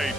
tonight,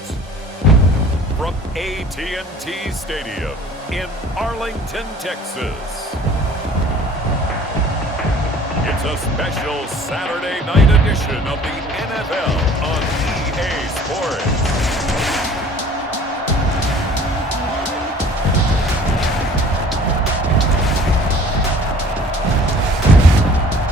from AT&T Stadium in Arlington, Texas, it's a special Saturday night edition of the NFL on EA Sports.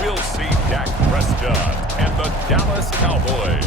We'll see Prescott and the Dallas Cowboys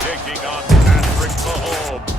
taking on Patrick Mahomes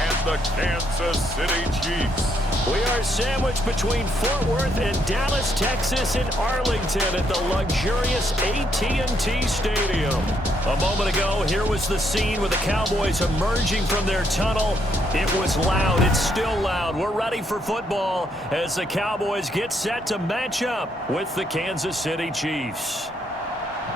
and the Kansas City Chiefs. We are sandwiched between Fort Worth and Dallas, Texas, and Arlington at the luxurious AT&T Stadium. A moment ago, here was the scene with the Cowboys emerging from their tunnel. It was loud. It's still loud. We're ready for football as the Cowboys get set to match up with the Kansas City Chiefs.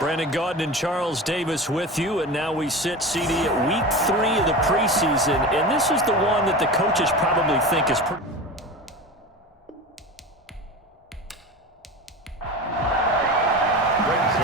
Brandon Gaudin and Charles Davis with you, and now we sit, CD, at week 3 of the preseason, and this is the one that the coaches probably think is pretty...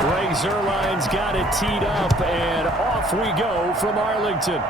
Greg Zuerlein's got it teed up, and off we go from Arlington.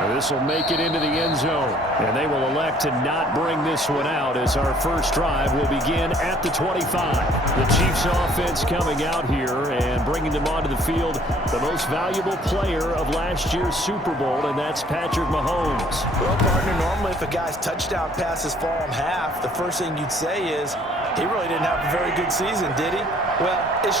This will make it into the end zone, and they will elect to not bring this one out as our first drive will begin at the 25. The Chiefs offense coming out here and bringing them onto the field, the most valuable player of last year's Super Bowl, and that's Patrick Mahomes. Well, partner, normally if a guy's touchdown passes fall in half, the first thing you'd say is, he really didn't have a very good season, did he? Well, it's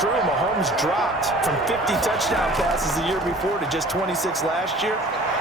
true. Mahomes dropped from 50 touchdown passes the year before to just 26 last year.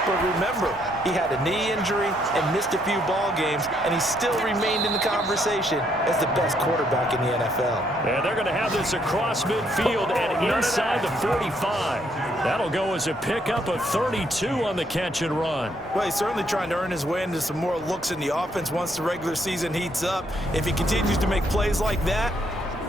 But remember, he had a knee injury and missed a few ball games, and he still remained in the conversation as the best quarterback in the NFL. And they're going to have this across midfield and inside the 45. That'll go as a pickup of 32 on the catch and run. Well, he's certainly trying to earn his way into some more looks in the offense once the regular season heats up. If he continues to make plays like that,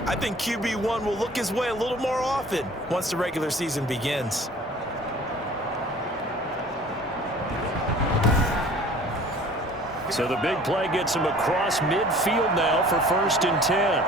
I think QB1 will look his way a little more often once the regular season begins. So the big play gets him across midfield now for 1st and 10.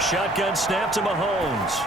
Shotgun snap to Mahomes.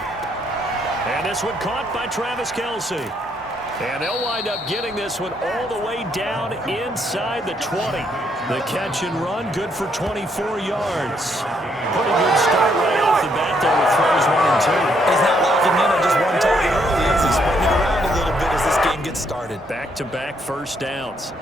And this one caught by Travis Kelce. And they'll wind up getting this one all the way down inside the 20. The catch and run, good for 24 yards. Pretty good start right off the bat there with throws 1 and 2. He's not locking in on just one target early as he's spreading it around a little bit as this game gets started. Back-to-back first downs.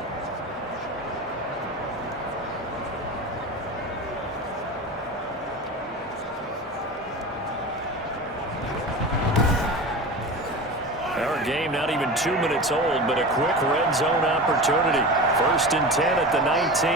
Our game not even 2 minutes old, but a quick red zone opportunity. 1st and 10 at the 19.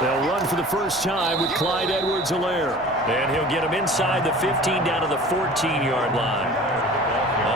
They'll run for the first time with Clyde Edwards-Helaire. And he'll get him inside the 15 down to the 14-yard line.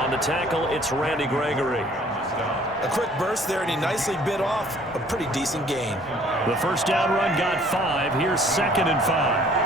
On the tackle, it's Randy Gregory. A quick burst there, and he nicely bit off a pretty decent gain. The first down run got 5. Here's 2nd and 5.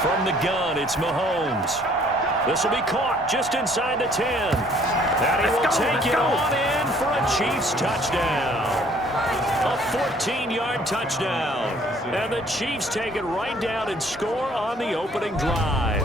From the gun, it's Mahomes. This will be caught just inside the 10. And he will take it on in for a Chiefs touchdown. A 14-yard touchdown. And the Chiefs take it right down and score on the opening drive.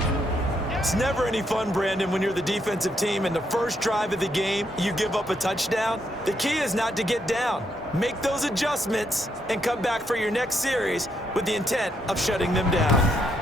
It's never any fun, Brandon, when you're the defensive team and the first drive of the game, you give up a touchdown. The key is not to get down. Make those adjustments and come back for your next series with the intent of shutting them down.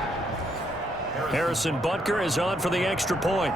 Harrison Butker is on for the extra point.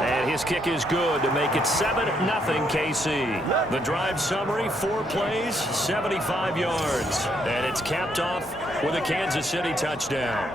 And his kick is good to make it 7-0 KC. The drive summary, 4 plays, 75 yards. And it's capped off with a Kansas City touchdown.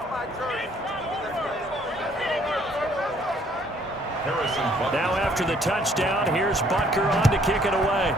Now after the touchdown, here's Butker on to kick it away.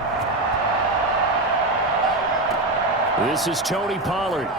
This is Tony Pollard.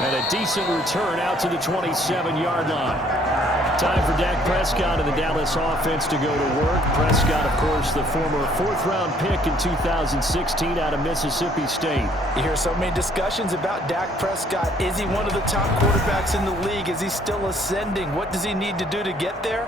And a decent return out to the 27-yard line. Time for Dak Prescott and the Dallas offense to go to work. Prescott, of course, the former fourth-round pick in 2016 out of Mississippi State. You hear so many discussions about Dak Prescott. Is he one of the top quarterbacks in the league? Is he still ascending? What does he need to do to get there?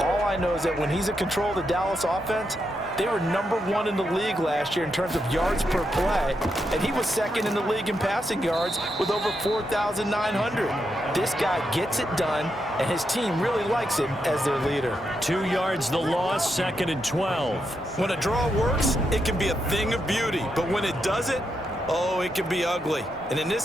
All I know is that when he's in control of the Dallas offense, they were #1 in the league last year in terms of yards per play, and he was second in the league in passing yards with over 4,900. This guy gets it done, and his team really likes him as their leader. 2 yards the loss, 2nd and 12. When a draw works, it can be a thing of beauty, but when it doesn't, oh, it can be ugly. And in this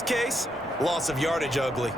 case, loss of yardage ugly.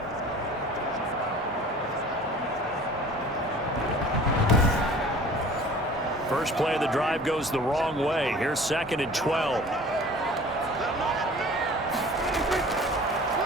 First play of the drive goes the wrong way. Here's 2nd and 12.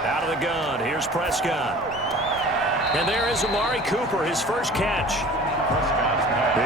Out of the gun. Here's Prescott. And there is Amari Cooper, his first catch.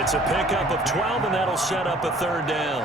It's a pickup of 12, and that'll set up a 3rd down.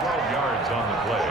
12 yards on the play.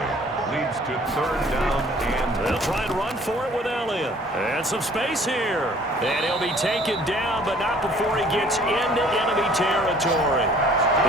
Leads to 3rd down, and they'll try and run for it with Elliott. And some space here. And he'll be taken down, but not before he gets into enemy territory.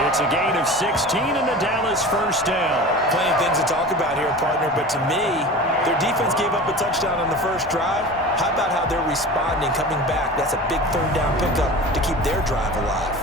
It's a gain of 16 and the Dallas first down. Plenty of things to talk about here, partner, but to me, their defense gave up a touchdown on the first drive. How about how they're responding, coming back? That's a big 3rd down pickup to keep their drive alive.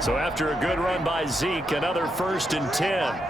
So after a good run by Zeke, another 1st and 10.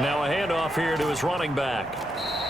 Now a handoff here to his running back.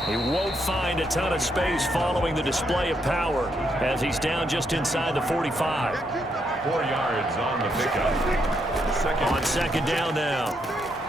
He won't find a ton of space following the display of power as he's down just inside the 45. 4 yards on the pickup. On 2nd down now.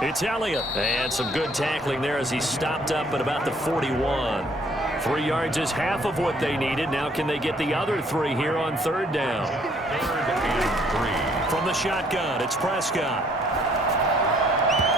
It's Elliott. And some good tackling there as he stopped up at about the 41. 3 yards is half of what they needed. Now can they get the other 3 here on 3rd down? 3rd and 3. From the shotgun, it's Prescott.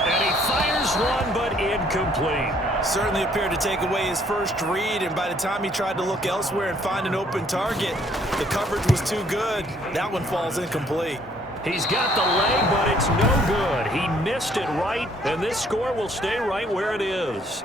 And he fires one, but incomplete. Certainly appeared to take away his first read, and by the time he tried to look elsewhere and find an open target, the coverage was too good. That one falls incomplete. He's got the leg, but it's no good. He missed it right, and this score will stay right where it is.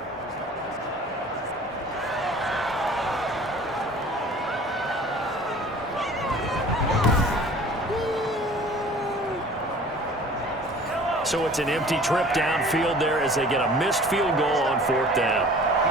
So it's an empty trip downfield there as they get a missed field goal on 4th down.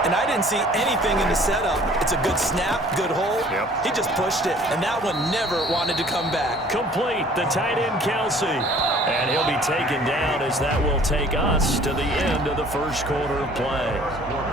And I didn't see anything in the setup. It's a good snap, good hold. Yep. He just pushed it, and that one never wanted to come back. Complete, the tight end Kelsey. And he'll be taken down as that will take us to the end of the first quarter of play.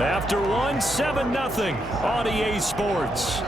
After one, 7-0 on EA Sports.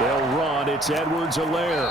They'll run. It's Edwards-Helaire.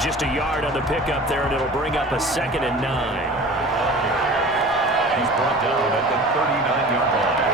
Just a yard on the pickup there, and it'll bring up a 2nd and 9. He's brought down at the 39-yard line.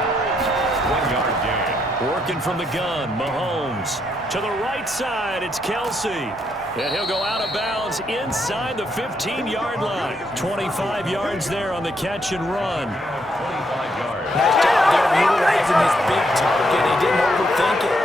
1 yard gain. Working from the gun, Mahomes. To the right side, it's Kelsey. And he'll go out of bounds inside the 15-yard line. 25 yards there on the catch and run. 25 yards. Nice job there utilizing his big target. He didn't overthink it.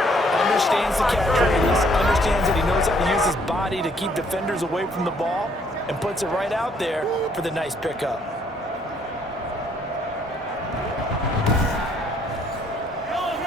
Understands the catch radius, understands that he knows how to use his body to keep defenders away from the ball, and puts it right out there for the nice pickup.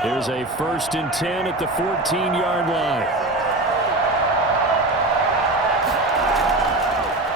Here's a 1st and 10 at the 14-yard line.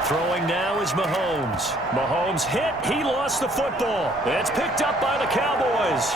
Throwing now is Mahomes. Mahomes hit. He lost the football. It's picked up by the Cowboys.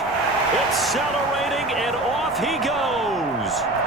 Accelerating, and off he goes.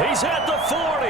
He's at the 40,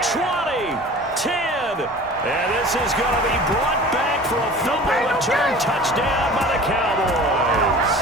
20, 10. And this is going to be brought back for a fumble return touchdown by the Cowboys.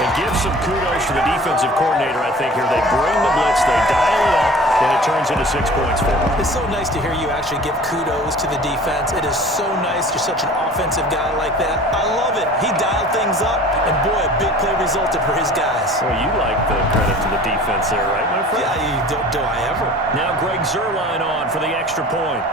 And give some kudos orders for the defensive coordinator, I think, here. They bring the blitz, they dial it up, and it turns into 6 points for them. It's so nice to hear you actually give kudos to the defense. It is so nice. You're such an offensive guy like that. I love it. He dialed things up, and boy, a big play resulted for his guys. Well, you like the credit to the defense there, right, my friend? Yeah, do I ever. Now Greg Zuerlein on for the extra point.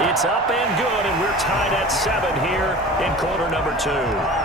It's up and good, and we're tied at 7 here in quarter number 2.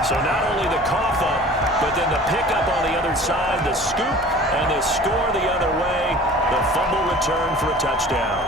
So not only the cough up, but then the pickup on the other side, the scoop, and the score the other way, the fumble return for a touchdown.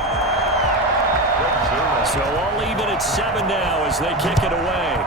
So all even at 7 now as they kick it away.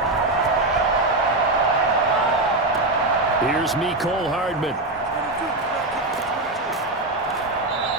Here's Mecole Hardman.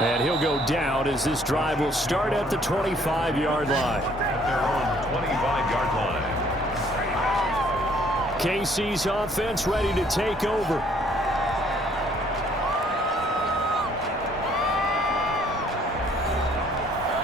And he'll go down as this drive will start at the 25-yard line. At their own 25-yard line. KC's offense ready to take over.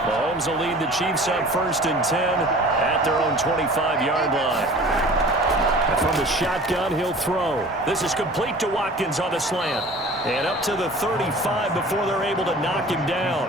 Mahomes will lead the Chiefs up 1st and 10 at their own 25-yard line. And from the shotgun, he'll throw. This is complete to Watkins on the slant. And up to the 35 before they're able to knock him down.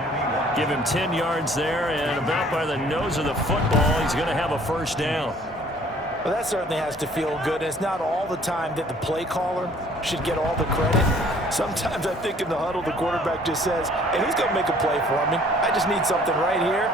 Give him 10 yards there, and about by the nose of the football, he's going to have a first down. Well, that certainly has to feel good. It's not all the time that the play caller should get all the credit. Sometimes I think in the huddle, the quarterback just says, hey, who's going to make a play for me? I just need something right here.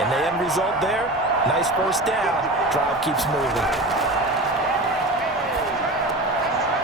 And the end result there, nice first down. Drive keeps moving.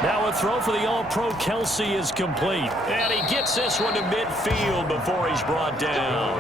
Now a throw for the All-Pro Kelsey is complete. And he gets this one to midfield before he's brought down.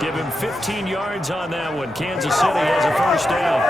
Give him 15 yards on that one. Kansas City has a first down.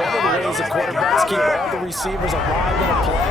One of the ways the quarterbacks keep all the receivers alive in a play,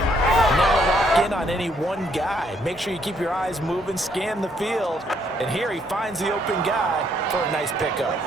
never lock in on any one guy. Make sure you keep your eyes moving, scan the field. And here he finds the open guy for a nice pickup.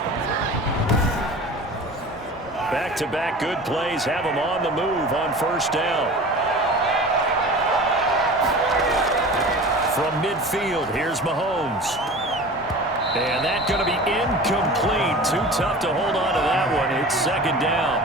Back-to-back good plays have him on the move on first down. From midfield, here's Mahomes. And that's going to be incomplete. Too tough to hold on to that one. It's second down.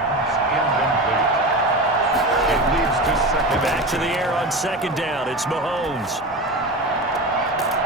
It leads to second. Back to the air on second down. It's Mahomes.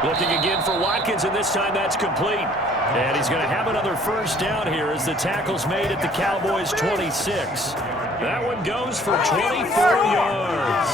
Looking again for Watkins, and this time that's complete. And he's going to have another first down here as the tackle's made at the Cowboys' 26. That one goes for 24 yards.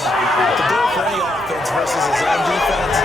The goal for any offense versus his own defense,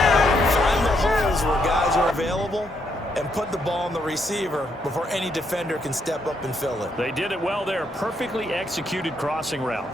find the holes where guys are available and put the ball on the receiver before any defender can step up and fill it. They did it well there. Perfectly executed crossing route.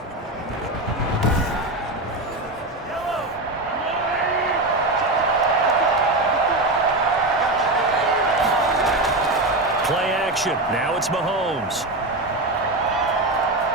Play action. Now it's Mahomes.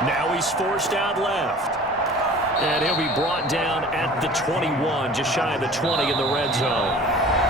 Now he's forced out left. And he'll be brought down at the 21, just shy of the 20 in the red zone.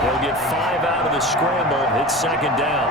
He'll get 5 out of the scramble. It's second down.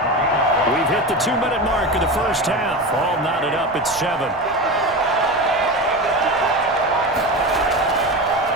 We've hit the 2-minute mark of the first half. All knotted up at 7.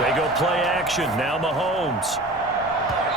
They go play action. Now Mahomes.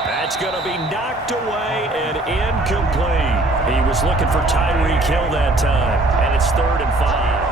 That's going to be knocked away and incomplete. He was looking for Tyreek Hill that time. And it's 3rd and 5.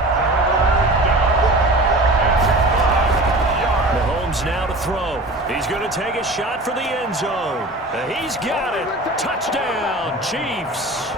Mahomes now to throw. He's going to take a shot for the end zone. And he's got it. Touchdown, Chiefs.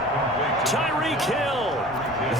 Tyreek Hill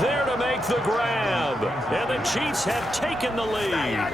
there to make the grab. And the Chiefs have taken the lead.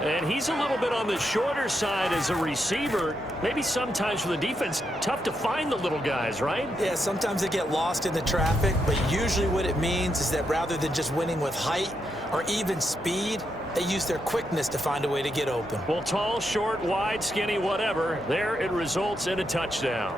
And he's a little bit on the shorter side as a receiver. Maybe sometimes for the defense, tough to find the little guys, right? Yeah, sometimes they get lost in the traffic, but usually what it means is that rather than just winning with height or even speed, they use their quickness to find a way to get open. Well, tall, short, wide, skinny, whatever, there it results in a touchdown.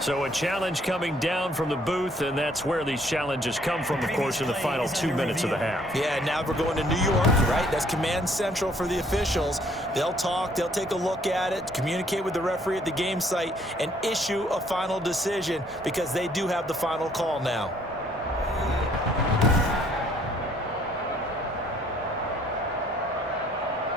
So a challenge coming down from the booth, and that's where these challenges come from, of course, in the final 2 minutes of the half. Yeah, now we're going to New York, right? That's command central for the officials. They'll talk, they'll take a look at it, communicate with the referee at the game site, and issue a final decision because they do have the final call now.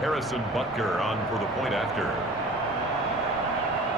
Harrison Butker on for the point after.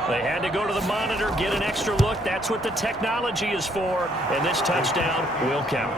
They had to go to the monitor, get an extra look. That's what the technology is for, and this touchdown will count.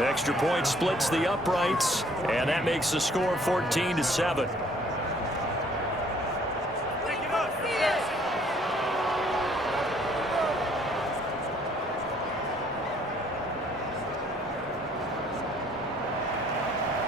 Extra point splits the uprights, and that makes the score 14-7.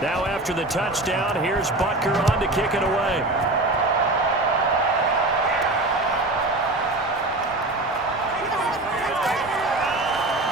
Now after the touchdown, here's Butker on to kick it away.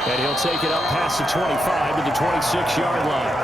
And he'll take it up past the 25 to the 26-yard line.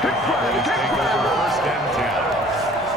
Take over first and 10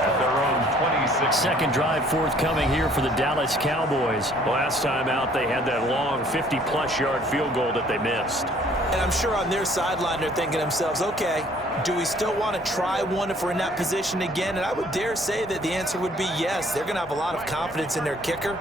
at their own 26. Second drive forthcoming here for the Dallas Cowboys. Last time out, they had that long 50-plus yard field goal that they missed. And I'm sure on their sideline they're thinking to themselves, okay, do we still want to try one if we're in that position again? And I would dare say that the answer would be yes. They're going to have a lot of confidence in their kicker.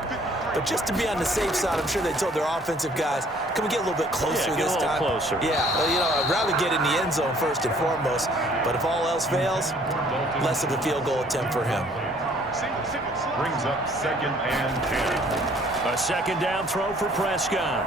But just to be on the safe side, I'm sure they told their offensive guys, can we get a little bit closer this time? Get a little closer. Yeah, well, you know, I'd rather get in the end zone first and foremost. But if all else fails, less of a field goal attempt for him. Brings up second and 10. A second down throw for Prescott.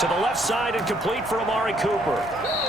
To the left side and complete for Amari Cooper.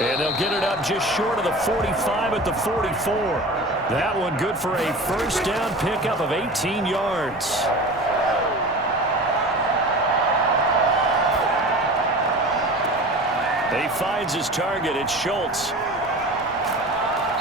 And they'll get it up just short of the 45 at the 44. That one good for a first down pickup of 18 yards. He finds his target. It's Schultz.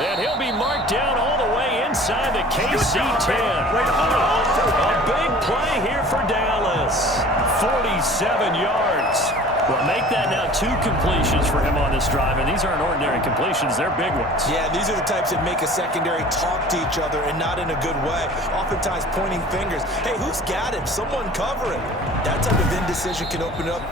And he'll be marked down all the way inside the KC-10. A big play here for Dallas. 47 yards. Well, make that now 2 completions for him on this drive, and these aren't ordinary completions. They're big ones. Yeah, these are the types that make a secondary talk to each other and not in a good way. Oftentimes pointing fingers. Hey, who's got him? Someone cover him. That type of indecision can open up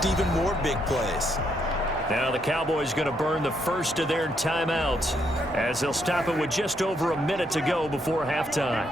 to even more big plays. Now the Cowboys going to burn the first of their timeouts as they'll stop it with just over a minute to go before halftime.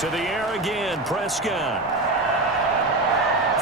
To the air again, Prescott.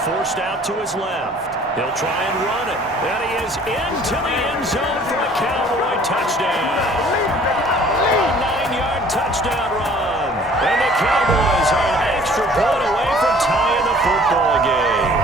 Forced out to his left. He'll try and run it. And he is into the end zone for a Cowboy touchdown. A 9-yard touchdown run. And the Cowboys are an extra point away from tying the football game.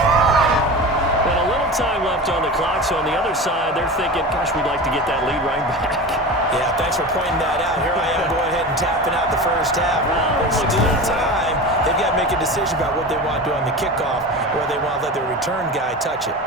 And a little time left on the clock, so on the other side, they're thinking, gosh, we'd like to get that lead right back. Yeah, thanks for pointing that out. Here I am going ahead and tapping out the first half. There's still time. They've got to make a decision about what they want to do on the kickoff, or they want to let their return guy touch it.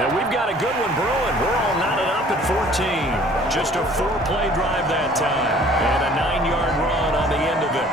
And we've got a good one brewing. We're all knotted up at 14. Just a 4-play drive that time. And a 9-yard run on the end of it.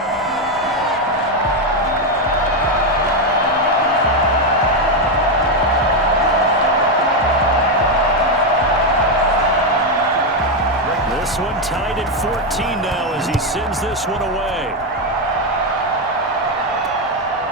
This one tied at 14 now as he sends this one away.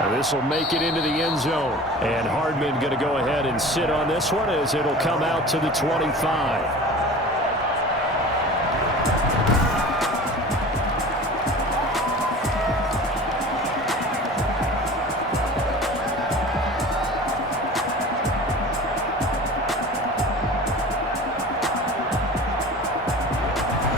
And this will make it into the end zone. And Hardman going to go ahead and sit on this one as it'll come out to the 25.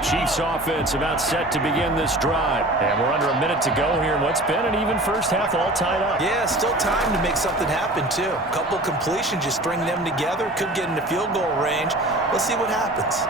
Chiefs offense about set to begin this drive. And we're under a minute to go here in what's been an even first half all tied up. Yeah, still time to make something happen, too. A couple completions, just string them together. Could get into field goal range. Let's see what happens.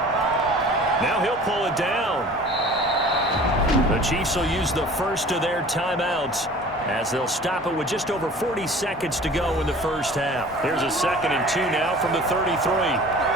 Now he'll pull it down. The Chiefs will use the first of their timeouts as they'll stop it with just over 40 seconds to go in the first half. Here's a 2nd and 2 now from the 33.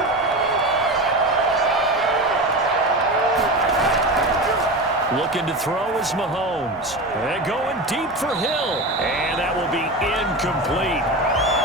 Looking to throw is Mahomes. And going deep for Hill. And that will be incomplete.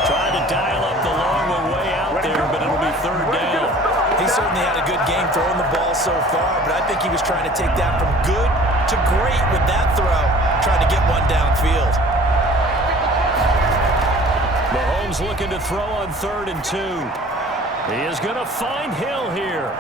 Trying to dial up the long one way out there, but it'll be 3rd down. He certainly had a good game throwing the ball so far, but I think he was trying to take that from good to great with that throw, trying to get one downfield. Mahomes looking to throw on 3rd and 2. He is going to find Hill here.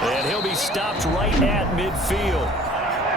And he'll be stopped right at midfield.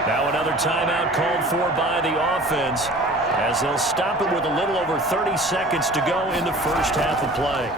Now another timeout called for by the offense as they'll stop it with a little over 30 seconds to go in the first half of play.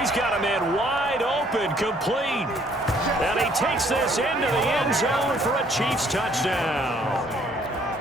he's got a man wide open, complete. And he takes this into the end zone for a Chiefs touchdown.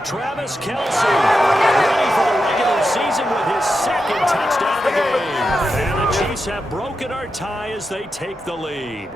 Travis Kelce, ready for the regular season with his second touchdown of the game. And the Chiefs have broken our tie as they take the lead.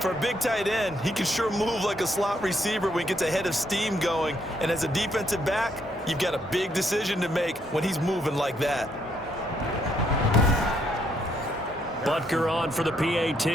For a big tight end, he can sure move like a slot receiver when he gets a head of steam going. And as a defensive back, you've got a big decision to make when he's moving like that. Butker on for the PAT.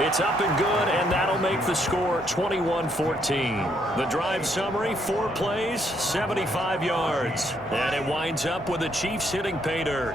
It's up and good, and that'll make the score 21-14. The drive summary, 4 plays, 75 yards. And it winds up with the Chiefs hitting pay dirt.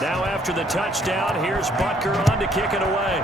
Now after the touchdown, here's Butker on to kick it away.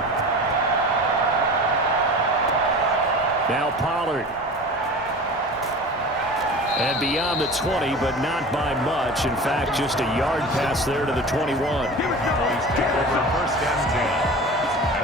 Now Pollard. And beyond the 20, but not by much. In fact, just a yard pass there to the 21.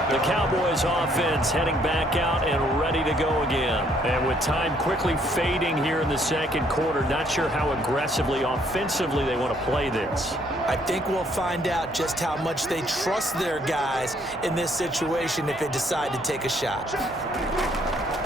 The Cowboys offense heading back out and ready to go again. And with time quickly fading here in the second quarter, not sure how aggressively, offensively they want to play this. I think we'll find out just how much they trust their guys in this situation if they decide to take a shot.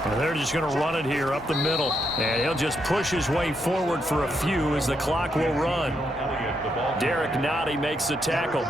Well, they're just going to run it here up the middle. And he'll just push his way forward for a few as the clock will run. Derek Nottie makes the tackle.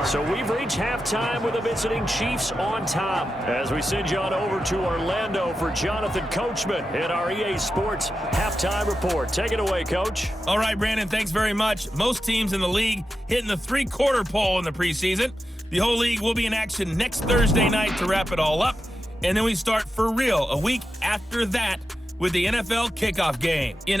So we've reached halftime with the visiting Chiefs on top. As we send you on over to Orlando for Jonathan Coachman in our EA Sports Halftime Report. Take it away, Coach. All right, Brandon, thanks very much. Most teams in the league hitting the three-quarter pole in the preseason. The whole league will be in action next Thursday night to wrap it all up. And then we start for real a week after that with the NFL kickoff game. In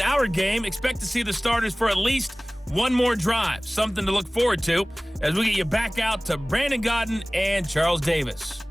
our game, expect to see the starters for at least one more drive, something to look forward to as we get you back out to Brandon Godden and Charles Davis.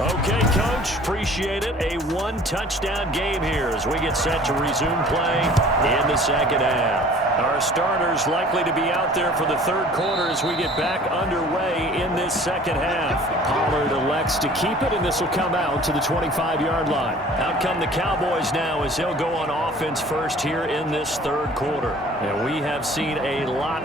Okay, Coach, appreciate it. A one-touchdown game here as we get set to resume play in the second half. Our starters likely to be out there for the third quarter as we get back underway in this second half. Pollard elects to keep it, and this will come out to the 25-yard line. Out come the Cowboys now as they'll go on offense first here in this third quarter. And we have seen a lot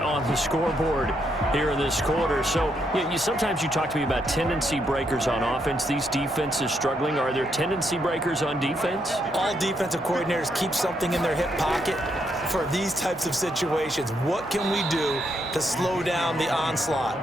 on the scoreboard here in this quarter. So sometimes you talk to me about tendency breakers on offense. These defenses struggling. Are there tendency breakers on defense? All defensive coordinators keep something in their hip pocket for these types of situations. What can we do to slow down the onslaught?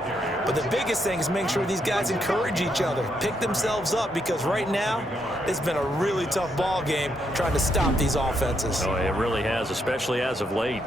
But the biggest thing is make sure these guys encourage each other, pick themselves up, because right now it's been a really tough ball game trying to stop these offenses. Oh, it really has, especially as of late.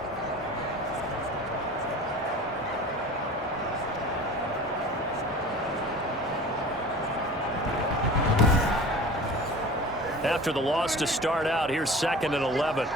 After the loss to start out, here's 2nd and 11.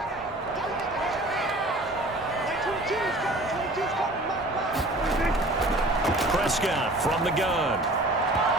Prescott from the gun.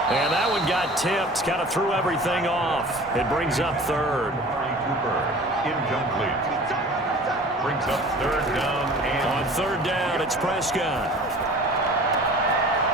And that one got tipped, kind of threw everything off. It brings up third. Incomplete. Brings up third down. And on third down, it's Prescott.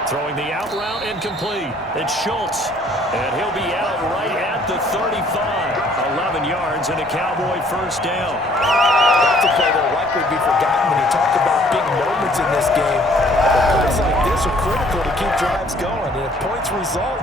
Throwing the out route incomplete. It's Schultz. And he'll be out right at the 35. 11 yards and a Cowboy first down. That's a play that will likely be forgotten when you talk about big moments in this game. But plays like this are critical to keep drives going. And if points result,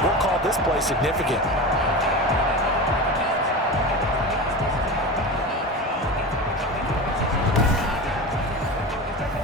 we'll call this play significant.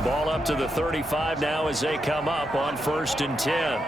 Ball up to the 35 now as they come up on 1st and 10.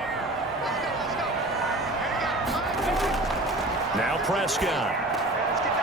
Now Prescott.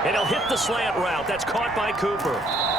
And he'll hit the slant route. That's caught by Cooper.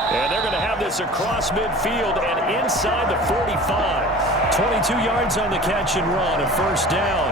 And they're going to have this across midfield and inside the 45. 22 yards on the catch and run, a first down.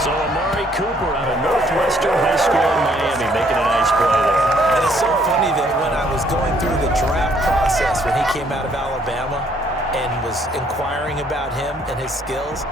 So Amari Cooper out of Northwestern High School in Miami making a nice play there. And it's so funny that when I was going through the draft process when he came out of Alabama and was inquiring about him and his skills,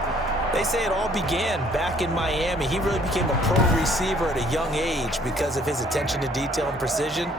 They say it all began back in Miami. He really became a pro receiver at a young age because of his attention to detail and precision.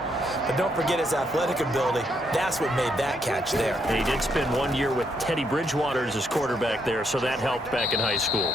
But don't forget his athletic ability. That's what made that catch there. He did spend 1 year with Teddy Bridgewater as his quarterback there, so that helped back in high school.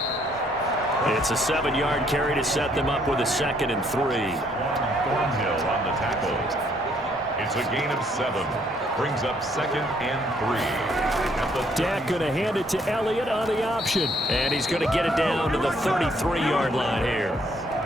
It's a 7-yard carry to set them up with a 2nd and 3. Thornhill on the tackle. It's a gain of 7. Brings up 2nd and 3. Dak going to hand it to Elliott on the option. And he's going to get it down to the 33-yard line here.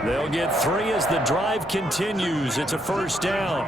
They'll get 3 as the drive continues. It's a 1st down.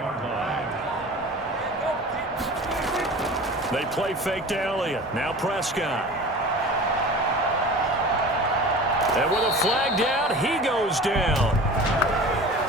They play fake to Elliott. Now Prescott. And with a flag down, he goes down.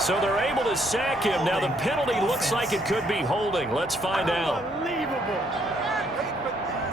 So they're able to sack him. Now the penalty looks like it could be holding. Let's find out.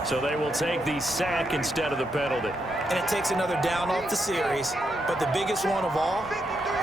So they will take the sack instead of the penalty. And it takes another down off the series. But the biggest one of all,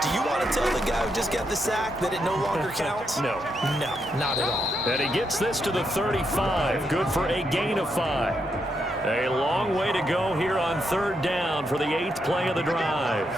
do you want to tell the guy who just got the sack that it no longer counts? No. No, not at all. And he gets this to the 35. Good for a gain of 5. A long way to go here on 3rd down for the 8th play of the drive.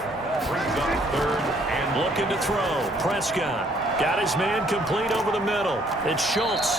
Brings up 3rd and looking to throw. Prescott got his man complete over the middle. It's Schultz.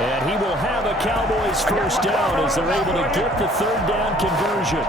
And he will have a Cowboys 1st down as they're able to get the 3rd down conversion.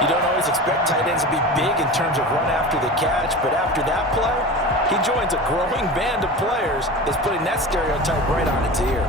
You don't always expect tight ends to be big in terms of run after the catch, but after that play, he joins a growing band of players that's putting that stereotype right on its ear.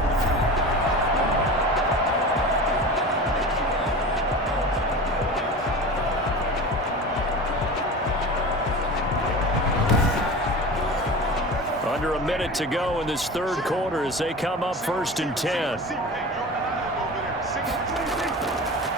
Under a minute to go in this 3rd quarter as they come up 1st and 10.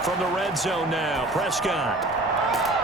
From the red zone now, Prescott.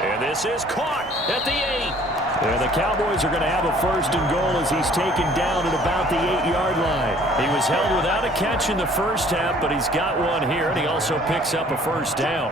And this is caught at the 8. And the Cowboys are going to have a 1st and goal as he's taken down at about the 8-yard line. He was held without a catch in the first half, but he's got one here, and he also picks up a 1st down.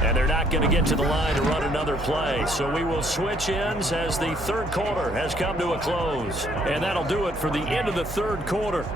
And they're not going to get to the line to run another play. So we will switch ends as the 3rd quarter has come to a close. And that'll do it for the end of the 3rd quarter.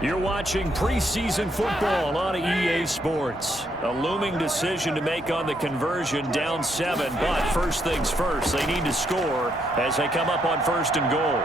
You're watching preseason football on EA Sports. A looming decision to make on the conversion, down 7. But first things first, they need to score as they come up on 1st and goal.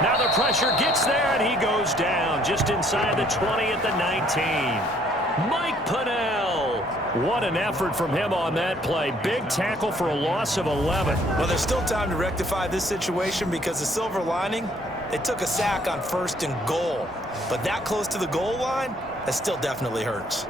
Now the pressure gets there, and he goes down just inside the 20 at the 19. Mike Pennell. What an effort from him on that play. Big tackle for a loss of 11. Well, there's still time to rectify this situation because the silver lining, they took a sack on 1st and goal. But that close to the goal line, that still definitely hurts.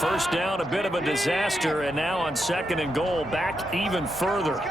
1st down, a bit of a disaster, and now on 2nd and goal, back even further.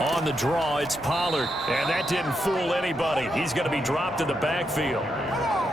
On the draw, it's Pollard, and that didn't fool anybody. He's going to be dropped in the backfield.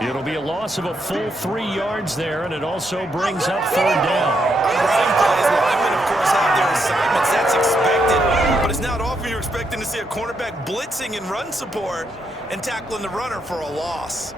It'll be a loss of a full 3 yards there, and it also brings up 3rd down. Running plays, linemen, of course, have their assignments. That's expected, but it's not often you're expecting to see a cornerback blitzing in run support and tackling the runner for a loss.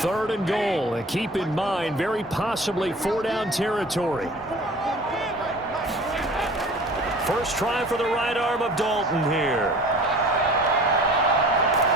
Third and goal, and keep in mind, very possibly 4-down territory. First try for the right arm of Dalton here.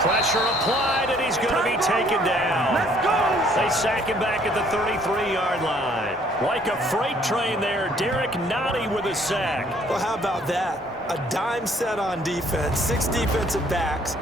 Pressure applied, and he's going to be taken down. Let's go! They sack him back at the 33-yard line. Like a freight train there, Derek Nottie with a sack. Well, how about that? A dime set on defense, 6 defensive backs.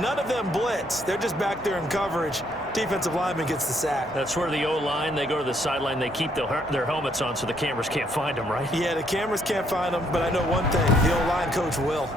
None of them blitz. They're just back there in coverage. Defensive lineman gets the sack. That's where the O-line, they go to the sideline, they keep their helmets on so the cameras can't find them, right? Yeah, the cameras can't find them, but I know one thing, the O-line coach will.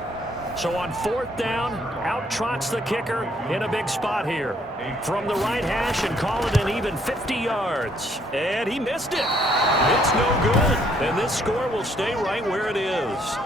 So on 4th down, out trots the kicker in a big spot here. From the right hash and call it an even 50 yards. And he missed it. It's no good. And this score will stay right where it is.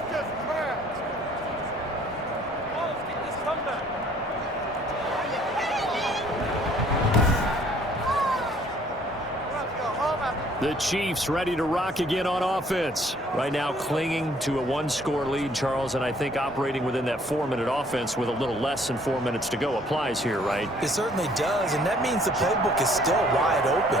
The Chiefs ready to rock again on offense. Right now clinging to a one-score lead, Charles, and I think operating within that 4-minute offense with a little less than 4 minutes to go applies here, right? It certainly does, and that means the playbook is still wide open.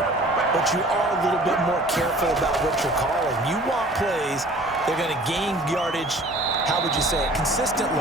But you are a little bit more careful about what you're calling. You want plays that are going to gain yardage, how would you say it, consistently,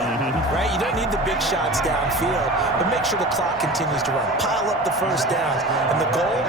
right? You don't need the big shots downfield, but make sure the clock continues to run. Pile up the first downs, and the goal,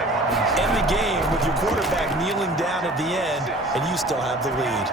end the game with your quarterback kneeling down at the end, and you still have the lead.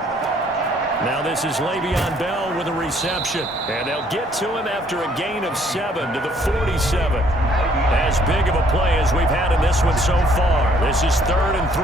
Now this is Le'Veon Bell with a reception, and they'll get to him after a gain of 7 to the 47. As big of a play as we've had in this one so far. This is 3rd and 3.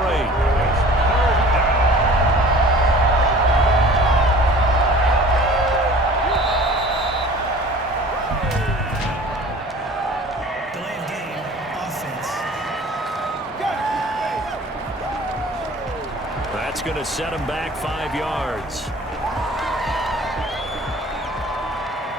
That's going to set him back 5 yards.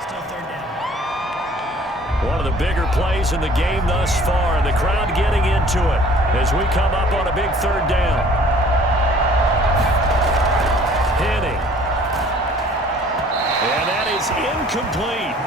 Still 3rd down. One of the bigger plays in the game thus far, and the crowd getting into it as we come up on a big 3rd down. Henning. And that is incomplete.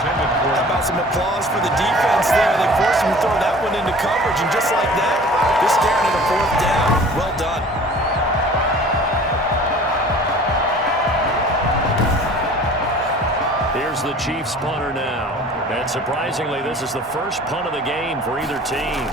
How about some applause for the defense there? They forced him to throw that one into coverage, and just like that, they're staring at a 4th down. Well done. Here's the Chiefs punter now. And surprisingly, this is the first punt of the game for either team.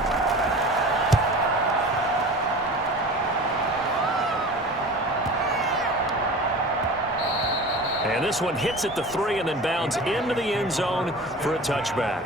And this one hits at the 3 and then bounds into the end zone for a touchback.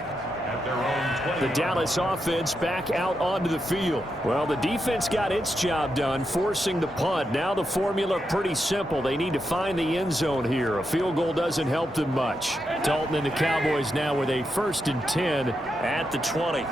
The Dallas offense back out onto the field. Well, the defense got its job done, forcing the punt. Now the formula pretty simple. They need to find the end zone here. A field goal doesn't help them much. Dalton and the Cowboys now with a 1st and 10 at the 20.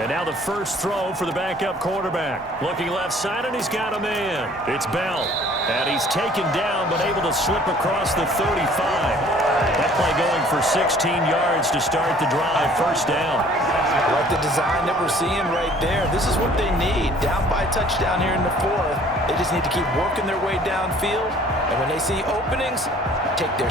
And now the first throw for the backup quarterback. Looking left side, and he's got a man. It's Bell. And he's taken down, but able to slip across the 35. That play going for 16 yards to start the drive. 1st down. I like the design that we're seeing right there. This is what they need. Down by a touchdown here in the 4th. They just need to keep working their way downfield. And when they see openings, take their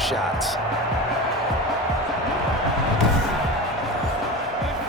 shots.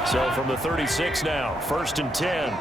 So from the 36 now, 1st and 10.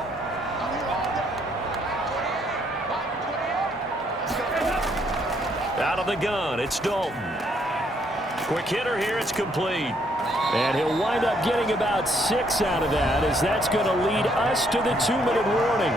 Out of the gun, it's Dalton. Quick hitter here, it's complete. And he'll wind up getting about 6 out of that, as that's going to lead us to the 2-minute warning.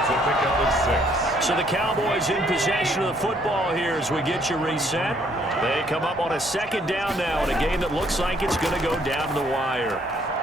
It's a pickup of 6. So the Cowboys in possession of the football here as we get you reset. They come up on a 2nd down now in a game that looks like it's going to go down to the wire.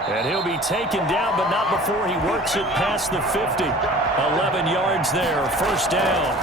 And he'll be taken down, but not before he works it past the 50. 11 yards there, 1st down.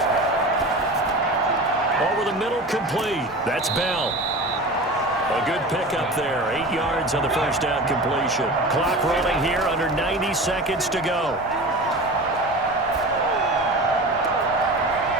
Over the middle, complete. That's Bell. A good pickup there. 8 yards on the 1st down completion. Clock running here, under 90 seconds to go.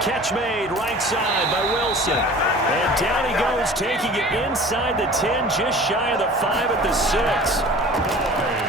Catch made right side by Wilson. And down he goes, taking it inside the 10, just shy of the 5 at the 6.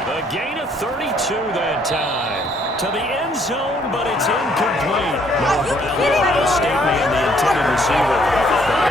A gain of 32 that time. To the end zone, but it's incomplete. Noah Brown, a statement in the intended receiver.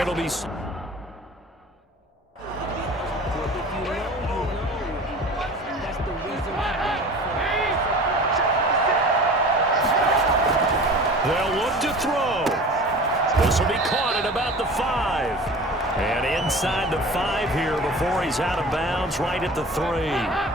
It'll be... They'll look to throw. This will be caught at about the 5. And inside the 5 here before he's out of bounds, right at the 3.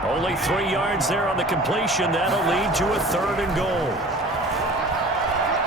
Only 3 yards there on the completion. That'll lead to a 3rd and goal.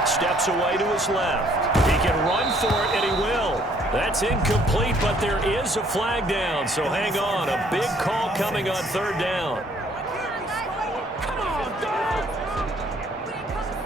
Steps away to his left. He can run for it, and he will. That's incomplete, but there is a flag down, so hang on. A big call coming on 3rd down.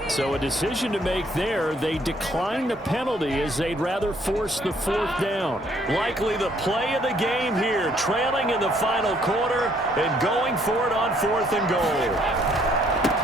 So a decision to make there. They decline the penalty as they'd rather force the 4th down. Likely the play of the game here, trailing in the final quarter and going for it on 4th and goal.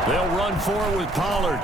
They'll run for it with Pollard.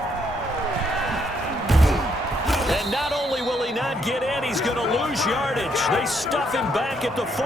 And not only will he not get in, he's going to lose yardage. They stuff him back at the 4.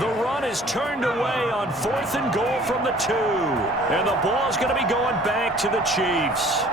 The run is turned away on 4th and goal from the 2. And the ball's going to be going back to the Chiefs.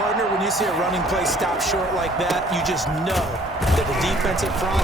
Partner, when you see a running play stop short like that, you just know that the defense up front,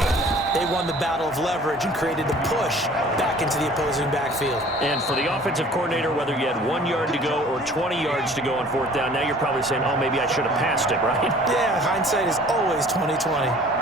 they won the battle of leverage and created the push back into the opposing backfield. And for the offensive coordinator, whether you had 1 yard to go or 20 yards to go on 4th down, now you're probably saying, oh, maybe I should have passed it, right? Yeah, hindsight is always 20/20.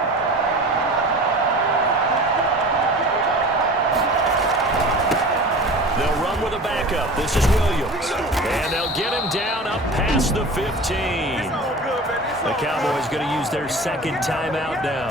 They'll run with a backup. This is Williams. And they'll get him down up past the 15. The Cowboys going to use their second timeout now,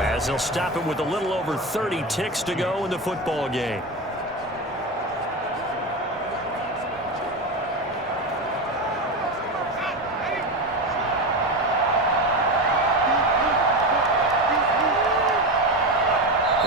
as they'll stop it with a little over 30 ticks to go in the football game.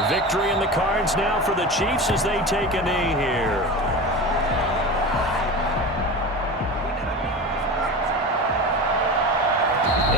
Victory in the cards now for the Chiefs as they take a knee here.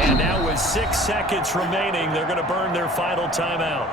And now with 6 seconds remaining, they're going to burn their final timeout.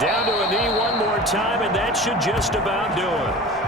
Down to a knee one more time, and that should just about do it.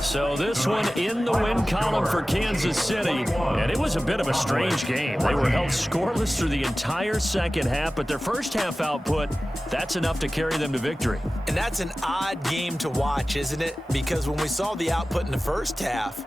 So this one in the win column for Kansas City, and it was a bit of a strange game. They were held scoreless through the entire second half, but their first half output, that's enough to carry them to victory. And that's an odd game to watch, isn't it? Because when we saw the output in the first half,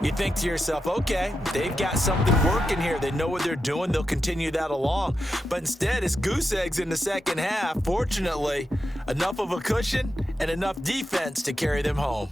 you think to yourself, okay, they've got something working here. They know what they're doing. They'll continue that along. But instead, it's goose eggs in the second half. Fortunately, enough of a cushion and enough defense to carry them home.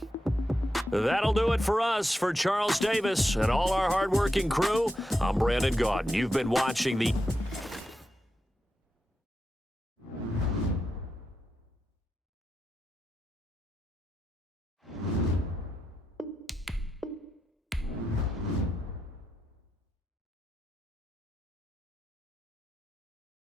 That'll do it for us. For Charles Davis and all our hardworking crew, I'm Brandon Gaudin. You've been watching the